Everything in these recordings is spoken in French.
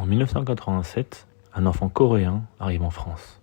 En 1987, un enfant coréen arrive en France,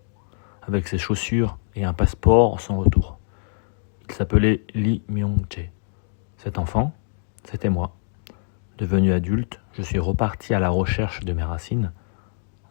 avec ses chaussures et un passeport sans retour. Il s'appelait Lee Myung-jae. Cet enfant, c'était moi. Devenu adulte, je suis reparti à la recherche de mes racines.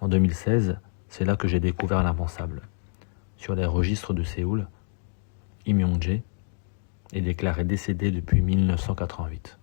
En 2016, c'est là que j'ai découvert l'impensable. Sur les registres de Séoul, Lee Myung-jae est déclaré décédé depuis 1988.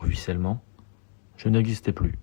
Officiellement, je n'existais plus.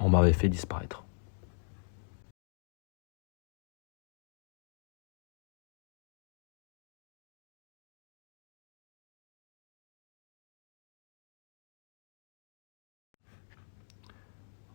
On m'avait fait disparaître.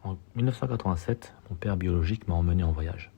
En 1987, mon père biologique m'a emmené en voyage.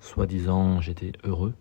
Soi-disant, j'étais heureux,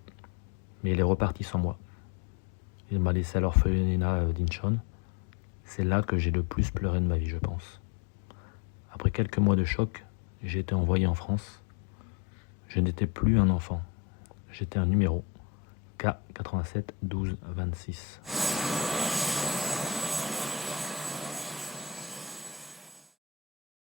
mais il est reparti sans moi. Il m'a laissé à l'orphelinat d'Incheon. C'est là que j'ai le plus pleuré de ma vie, je pense. Après quelques mois de choc, j'ai été envoyé en France. Je n'étais plus un enfant. J'étais un numéro. K87 12 26.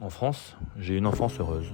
En France, j'ai une enfance heureuse.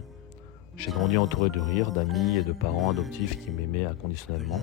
J'ai grandi entouré de rires, d'amis et de parents adoptifs qui m'aimaient inconditionnellement.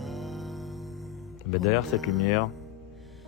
Mais derrière cette lumière,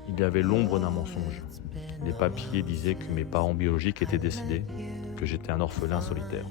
il y avait l'ombre d'un mensonge. Les papiers disaient que mes parents biologiques étaient décédés, que j'étais un orphelin solitaire.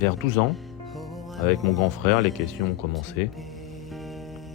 Vers 12 ans, avec mon grand frère, les questions ont commencé.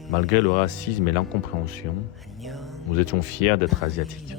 Malgré le racisme et l'incompréhension, nous étions fiers d'être asiatiques.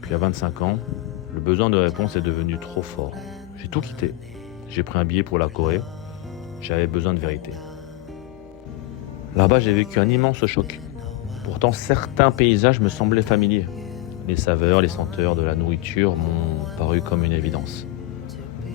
Puis à 25 ans, le besoin de réponse est devenu trop fort. J'ai tout quitté. J'ai pris un billet pour la Corée. J'avais besoin de vérité. Là-bas, j'ai vécu un immense choc. Pourtant, certains paysages me semblaient familiers. Les saveurs, les senteurs de la nourriture m'ont paru comme une évidence.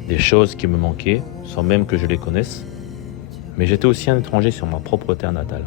Des choses qui me manquaient, sans même que je les connaisse. Mais j'étais aussi un étranger sur ma propre terre natale.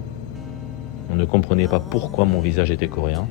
On ne comprenait pas pourquoi mon visage était coréen,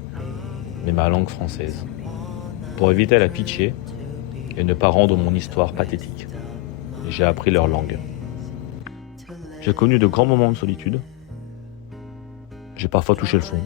mais ma langue française. Pour éviter la pitié et ne pas rendre mon histoire pathétique, j'ai appris leur langue. J'ai connu de grands moments de solitude. J'ai parfois touché le fond,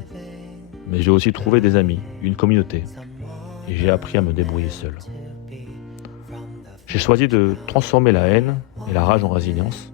mais j'ai aussi trouvé des amis, une communauté, et j'ai appris à me débrouiller seul. J'ai choisi de transformer la haine et la rage en résilience.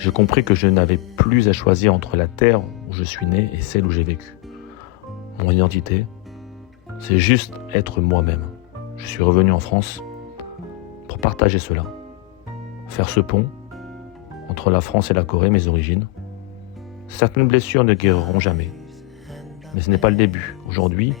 J'ai compris que je n'avais plus à choisir entre la terre où je suis né et celle où j'ai vécu. Mon identité, c'est juste être moi-même. Je suis revenu en France pour partager cela, faire ce pont entre la France et la Corée, mes origines. Certaines blessures ne guériront jamais, mais ce n'est pas le début. Aujourd'hui,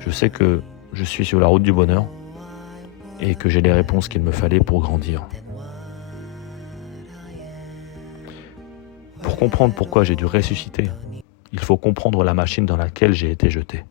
je sais que je suis sur la route du bonheur et que j'ai les réponses qu'il me fallait pour grandir. Pour comprendre pourquoi j'ai dû ressusciter, il faut comprendre la machine dans laquelle j'ai été jeté.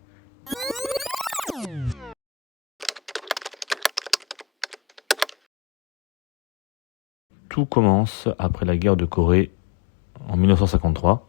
Tout commence après la guerre de Corée en 1953.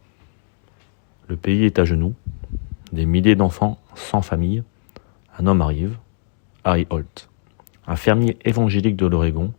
Le pays est à genoux, des milliers d'enfants sans famille. Un homme arrive, Harry Holt, un fermier évangélique de l'Oregon.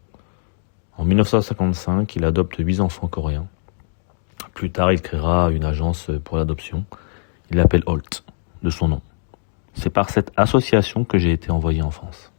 En 1955, il adopte 8 enfants coréens. Plus tard, il créera une agence pour l'adoption. Il l'appelle Holt, de son nom. C'est par cette association que j'ai été envoyé en France.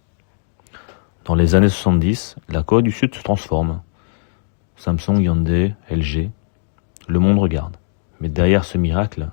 Dans les années 70, la Corée du Sud se transforme. Samsung, Hyundai, LG, le monde regarde. Mais derrière ce miracle,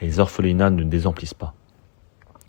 les orphelinats ne désemplissent pas.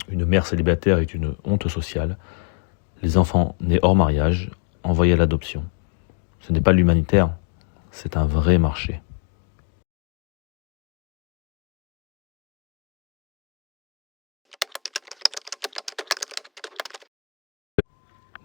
Une mère célibataire est une honte sociale. Les enfants nés hors mariage, envoyés à l'adoption. Ce n'est pas l'humanitaire, c'est un vrai marché.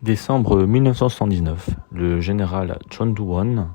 Décembre 1979, le général Chon Do-won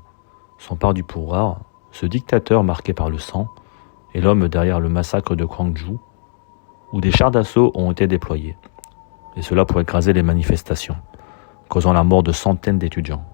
s'empare du pouvoir. Ce dictateur marqué par le sang est l'homme derrière le massacre de Gwangju, où des chars d'assaut ont été déployés, et cela pour écraser les manifestations, causant la mort de centaines d'étudiants.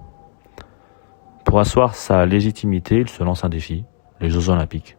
Pour asseoir sa légitimité, il se lance un défi, les Jeux Olympiques.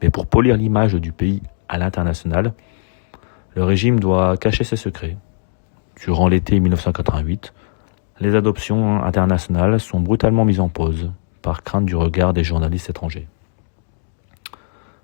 Mais pour polir l'image du pays à l'international, le régime doit cacher ses secrets. Durant l'été 1988, les adoptions internationales sont brutalement mises en pause, par crainte du regard des journalistes étrangers.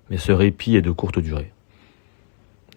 Mais ce répit est de courte durée.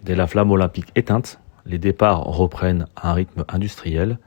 Dès la flamme olympique éteinte, les départs reprennent à un rythme industriel.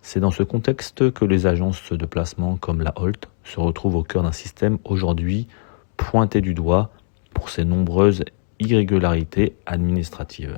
C'est dans ce contexte que les agences de placement comme la Holt se retrouvent au cœur d'un système aujourd'hui pointé du doigt pour ses nombreuses irrégularités administratives.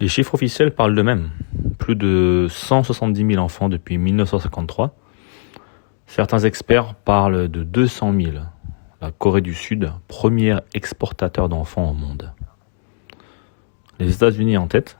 Les chiffres officiels parlent d'eux-mêmes. Plus de 170 000 enfants depuis 1953. Certains experts parlent de 200 000. La Corée du Sud, premier exportateur d'enfants au monde. Les États-Unis en tête.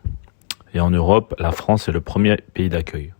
Et en Europe, la France est le premier pays d'accueil.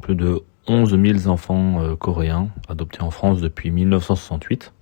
Plus de 11 000 enfants coréens adoptés en France depuis 1968,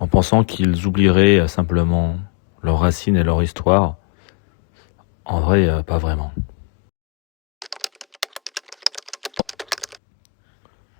en pensant qu'ils oublieraient simplement leurs racines et leur histoire. En vrai, pas vraiment.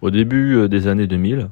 Au début des années 2000,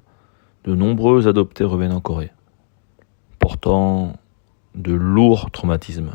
de nombreux adoptés reviennent en Corée, portant de lourds traumatismes.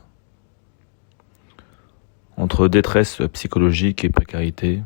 Entre détresse psychologique et précarité,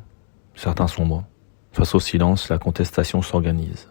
certains sombrent. Face au silence, la contestation s'organise.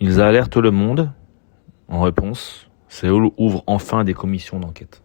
Ils alertent le monde. En réponse, Séoul ouvre enfin des commissions d'enquête,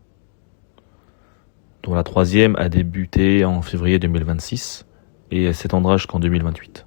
dont la troisième a débuté en février 2026 et s'étendra jusqu'en 2028.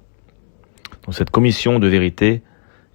Donc cette commission de vérité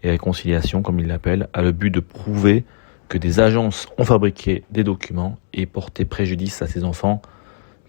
et réconciliation, comme ils l'appellent, a le but de prouver que des agences ont fabriqué des documents et porté préjudice à ces enfants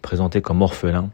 présentés comme orphelins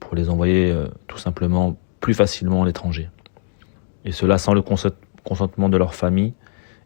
pour les envoyer tout simplement plus facilement à l'étranger. Et cela sans le consentement de leur famille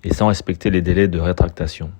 et sans respecter les délais de rétractation,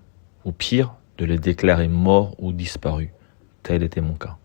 ou pire, de les déclarer morts ou disparus. Tel était mon cas.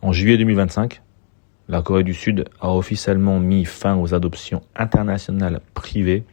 En juillet 2025, la Corée du Sud a officiellement mis fin aux adoptions internationales privées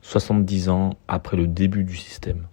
70 ans après le début du système.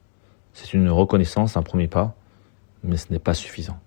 C'est une reconnaissance, un premier pas, mais ce n'est pas suffisant.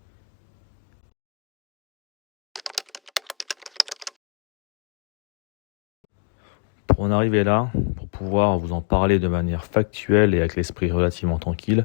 Pour en arriver là, pour pouvoir vous en parler de manière factuelle et avec l'esprit relativement tranquille,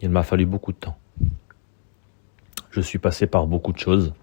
il m'a fallu beaucoup de temps. Je suis passé par beaucoup de choses.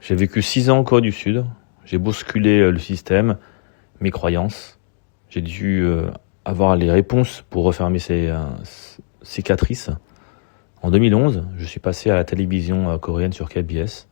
J'ai vécu 6 ans en Corée du Sud, j'ai bousculé le système, mes croyances. J'ai dû avoir les réponses pour refermer ces cicatrices. En 2011, je suis passé à la télévision coréenne sur KBS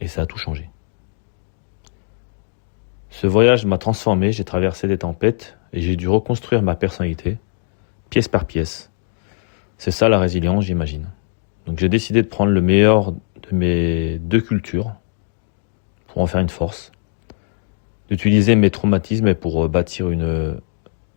et ça a tout changé. Ce voyage m'a transformé, j'ai traversé des tempêtes et j'ai dû reconstruire ma personnalité, pièce par pièce. C'est ça la résilience, j'imagine. Donc j'ai décidé de prendre le meilleur de mes deux cultures pour en faire une force, d'utiliser mes traumatismes pour bâtir une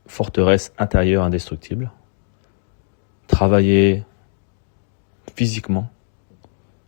forteresse intérieure indestructible, travailler physiquement,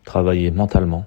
travailler mentalement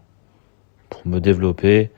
pour me développer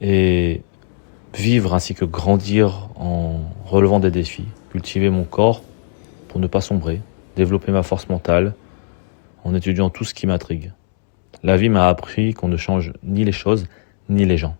et vivre ainsi que grandir en relevant des défis, cultiver mon corps pour ne pas sombrer, développer ma force mentale en étudiant tout ce qui m'intrigue. La vie m'a appris qu'on ne change ni les choses ni les gens.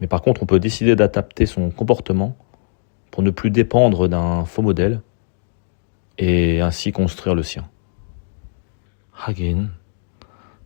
Mais par contre, on peut décider d'adapter son comportement pour ne plus dépendre d'un faux modèle et ainsi construire le sien. 하긴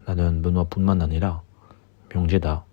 나는 문화뿐만 아니라 명제다.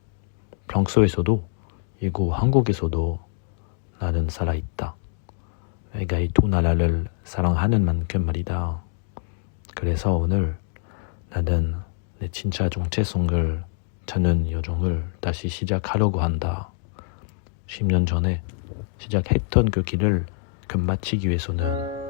평소에서도 이곳 한국에서도 나는 살아있다. 내가 이 두 나라를 사랑하는 만큼 말이다. 그래서 오늘 나는 내 진짜 정체성을 찾는 여정을 다시 시작하려고 한다. 10년 전에 시작했던 그 길을 끝마치기 위해서는